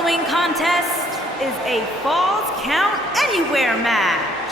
following contest is a Falls Count Anywhere match.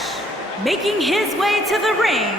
Making his way to the ring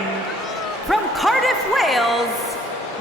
from Cardiff, Wales,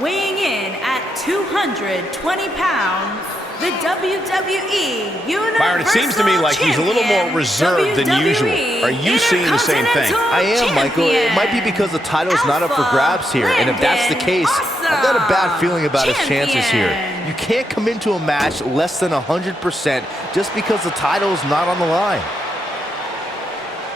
weighing in at 220 pounds, the WWE Universal Byron, it seems to me like he's a little more reserved than usual. Are you seeing the same thing? I am, Michael. It might be because the title's not up for grabs here. And if that's the case, I've got a bad feeling about his chances here. You can't come into a match less than 100% just because the title's not on the line.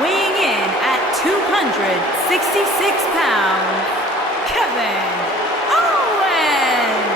Weighing in at 266 pounds, Kevin Owens.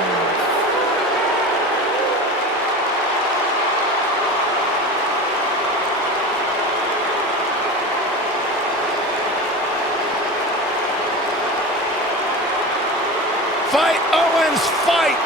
Fight, Owens, fight!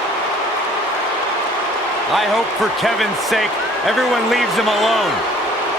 I hope for Kevin's sake, everyone leaves him alone.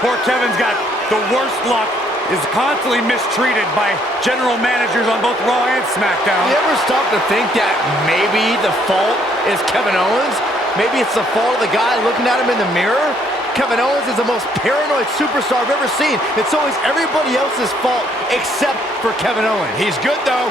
Poor Kevin's got the worst luck, is constantly mistreated by general managers on both Raw and SmackDown. You ever stop to think that maybe the fault is Kevin Owens? Maybe it's the fault of the guy looking at him in the mirror? Kevin Owens is the most paranoid superstar I've ever seen. It's always everybody else's fault except for Kevin Owens. He's good, though.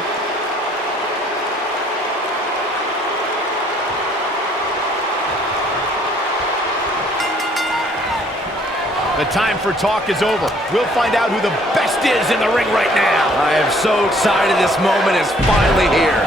The time for talk is over. We'll find out who the best is in the ring right now. I am so excited this moment is finally here.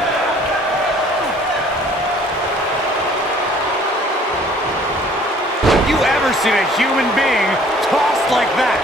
Have you ever seen a human being tossed like that?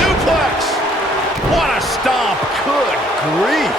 Suplex! What a stomp! Good grief.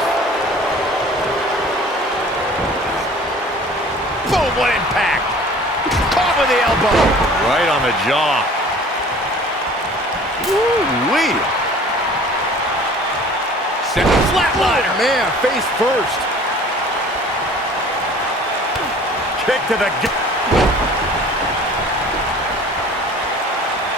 Boom, what impact! Caught with the elbow! Right on the jaw. Woo-wee. Send a flatliner. Oh, man, face first. Kick to the gut.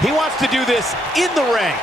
He wants to do this in the ring.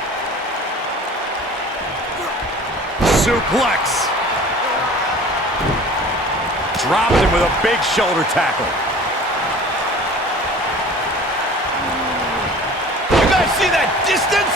Suplex. Dropped him with a big shoulder tackle. You guys see that distance?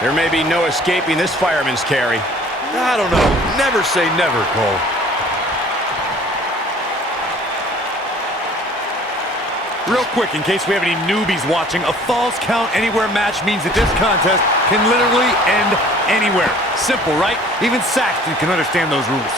There may be no escaping this fireman's carry. I don't know. Never say never, Cole. Real quick, in case we have any newbies watching, a Falls Count Anywhere match means that this contest can literally end anywhere. Simple, right? Even Saxton can understand those rules.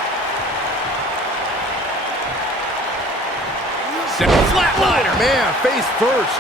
Simple flatliner. Oh, man, face first.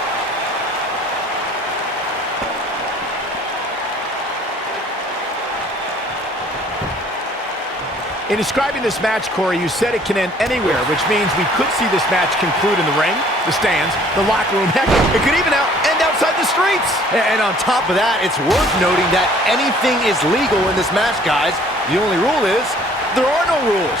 In describing this match, Corey, you said it can end anywhere, which means we could see this match conclude in the ring, the stands, the locker room. Heck, it could even end outside the streets. And on top of that, it's worth noting that anything is legal in this match, guys. The only rule is there are no rules.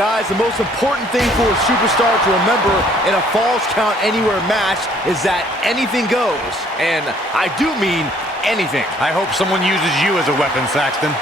Guys, the most important thing for a superstar to remember in a Falls Count Anywhere match is that anything goes. And I do mean anything. I hope someone uses you as a weapon, Saxton.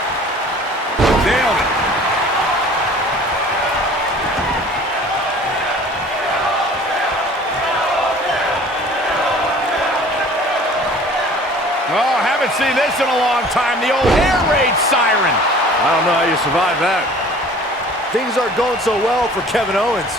Nailed it. Oh, haven't seen this in a long time. The old air raid siren. I don't know how you survive that. Things aren't going so well for Kevin Owens.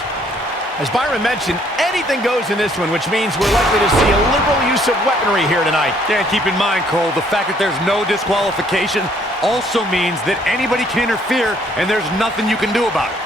As Byron mentioned, anything goes in this one, which means we're likely to see a liberal use of weaponry here tonight. Yeah, and keep in mind, Cole, the fact that there's no disqualification also means that anybody can interfere, and there's nothing you can do about it.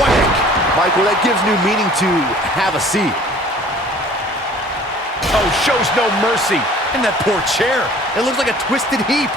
Whack! Michael, that gives new meaning to have a seat. Oh, shows no mercy. And that poor chair. It looks like a twisted heap.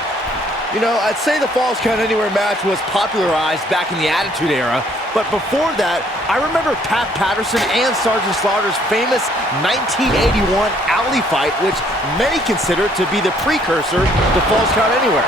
You know, I'd say the Falls Count Anywhere match was popularized back in the Attitude Era, but before that, I remember Pat Patterson and Sergeant Slaughter's famous 1981 alley fight, which many consider to be the precursor to Falls Count Anywhere.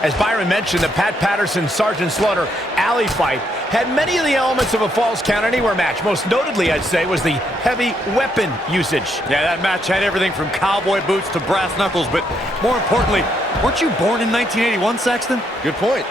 As Byron mentioned, the Pat Patterson-Sergeant Slaughter alley fight had many of the elements of a Falls Count Anywhere match. Most notably, I'd say, was the heavy weapon usage. Yeah, that match had everything from cowboy boots to brass knuckles, but more importantly, weren't you born in 1981, Saxton? Good point.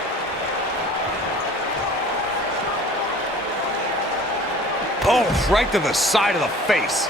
Oh, right to the side of the face.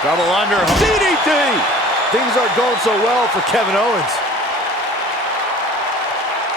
Double under. DDT! Things aren't going so well for Kevin Owens.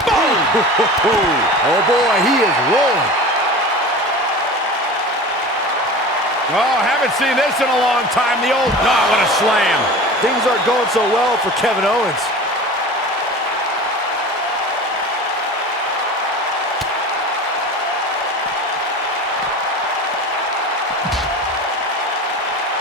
Boom! Oh boy, he is rolling. Oh, haven't seen this in a long time. The old... Oh, what a slam. Things aren't going so well for Kevin Owens.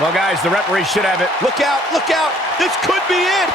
Well, guys, the referee should have it. Look out, look out. This could be it.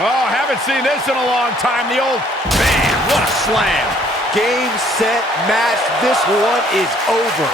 Oh, haven't seen this in a long time. The old... Man, what a slam. Game, set, match. This one is over.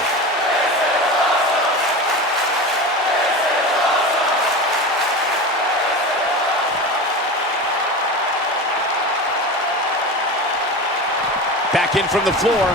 Back in from the floor.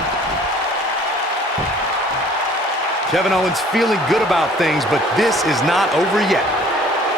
Kevin Owens feeling good about things, but this is not over yet.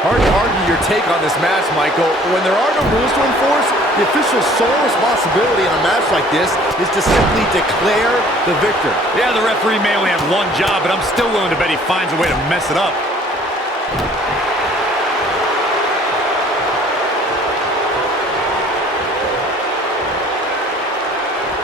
Hard to argue your take on this match, Michael. When there are no rules to enforce, the official's sole responsibility in a match like this is to simply declare the victor. Yeah, the referee may only have one job, but I'm still willing to bet he finds a way to mess it up.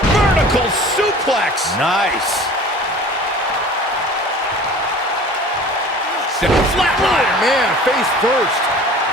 Vertical suplex. Nice. Flatliner. Oh, man, face first.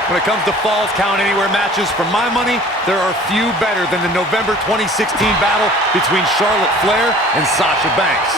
When it comes to Falls Count Anywhere matches, for my money, there are few better than the November 2016 battle between Charlotte Flair and Sasha Banks.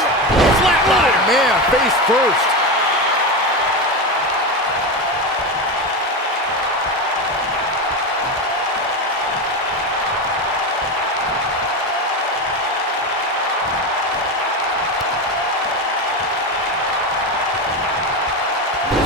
Flatliner. Oh, man, face first.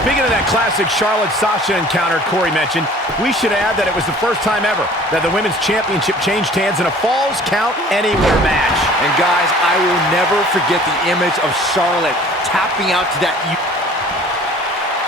Speaking of that classic Charlotte-Sasha encounter Corey mentioned, we should add that it was the first time ever that the Women's Championship changed hands in a Falls Count Anywhere match. And guys, I will never forget the image of Charlotte tapping out to that...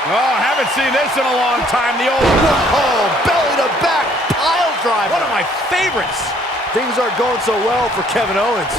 Oh, haven't seen this in a long time. The old... Oh, belly to back pile driver. One of my favorites. Things aren't going so well for Kevin Owens.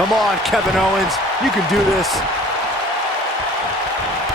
Come on, Kevin Owens. You can do this.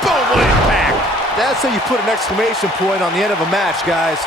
Boom, what impact. That's how you put an exclamation point on the end of a match, guys.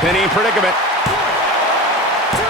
Penny predicament.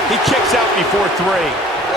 He kicks out before 3.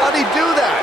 How'd he do that?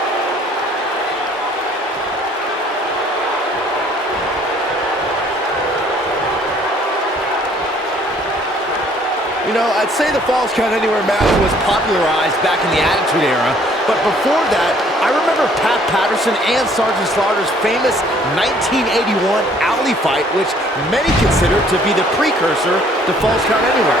You know, I'd say the Falls Count Anywhere match was popularized back in the Attitude Era, but before that, I remember Pat Patterson and Sergeant Slaughter's famous 1981 alley fight, which many consider to be the precursor to Falls Count Anywhere.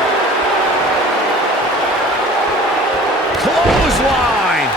Clothesline.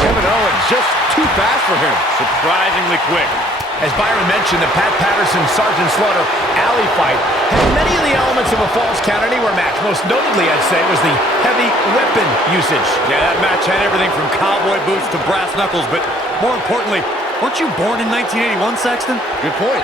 Kevin Owens just too fast for him. Surprisingly quick. As Byron mentioned, the Pat Patterson-Sergeant Slaughter alley fight had many of the elements of a Falls Count Anywhere match. Most notably, I'd say, was the heavy weapon usage. Yeah, that match had everything from cowboy boots to brass knuckles, but more importantly, weren't you born in 1981, Saxton? Good point.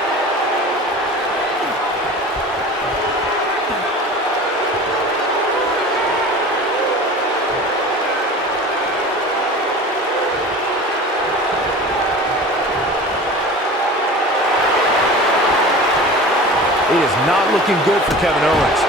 looking good for Kevin Owens.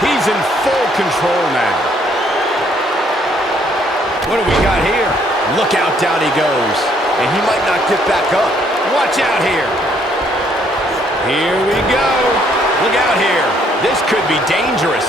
He's in full control now. What do we got here? Look out, down he goes. And he might not get back up. Watch out here. Here we go. Look out here. This could be dangerous.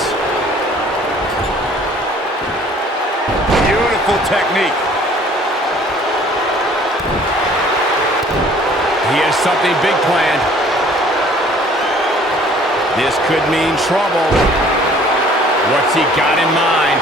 Beautiful technique. He has something big planned. This could mean trouble. What's he got in mind?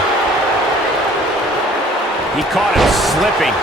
He caught him slipping.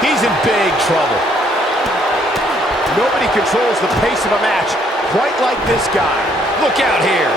He's in big trouble. Nobody controls the pace of a match quite like this guy. Look out here.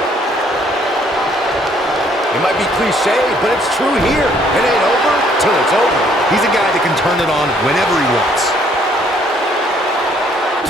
It might be cliche, but it's true here. It ain't over till it's over. He's a guy that can turn it on whenever he wants.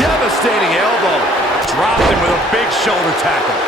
Devastating elbow. Dropped him with a big shoulder tackle.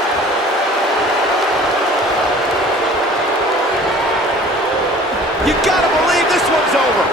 You gotta believe this one's over.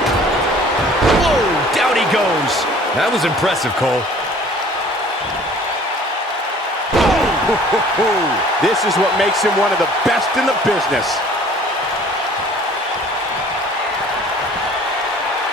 Whoa, down he goes. That was impressive, Cole. This is what makes him one of the best in the business.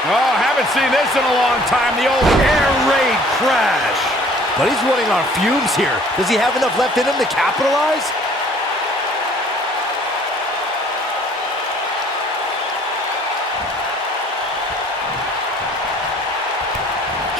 Oh, haven't seen this in a long time. The old air raid crash. But he's running on fumes here. Does he have enough left in him to capitalize?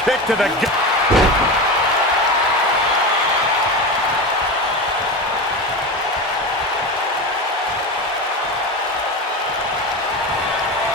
Kick to the gut.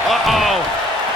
Uh-oh.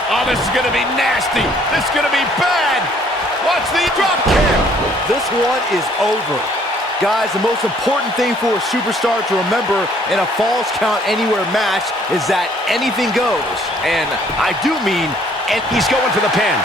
Oh, this is going to be nasty. This is going to be bad. Watch the drop kick. This one is over. Guys, the most important thing for a superstar to remember in a Falls Count Anywhere match is that anything goes. And I do mean, And he's going for the pin.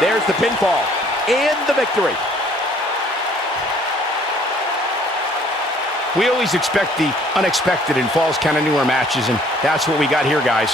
there's the pinfall and the victory. We always expect the unexpected in Falls Count Anywhere matches, and that's what we got here, guys.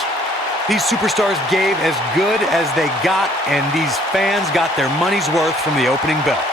These superstars gave as good as they got, and these fans got their money's worth from the opening bell.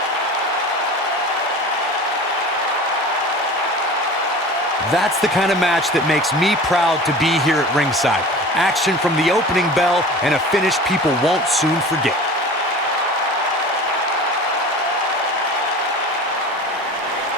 That's the kind of match that makes me proud to be here at ringside. Action from the opening bell and a finish people won't soon forget.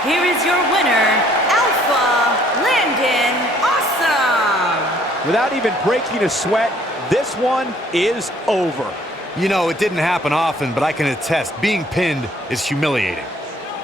Here is your winner, Alpha Landon Awesome. Without even breaking a sweat, this one is over. You know, it didn't happen often, but I can attest, being pinned is humiliating.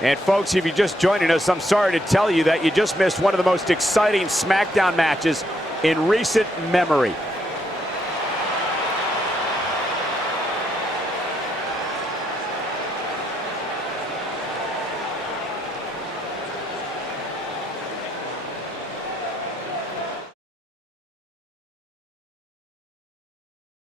And folks, if you're just joining us, I'm sorry to tell you that you just missed one of the most exciting SmackDown matches in recent memory.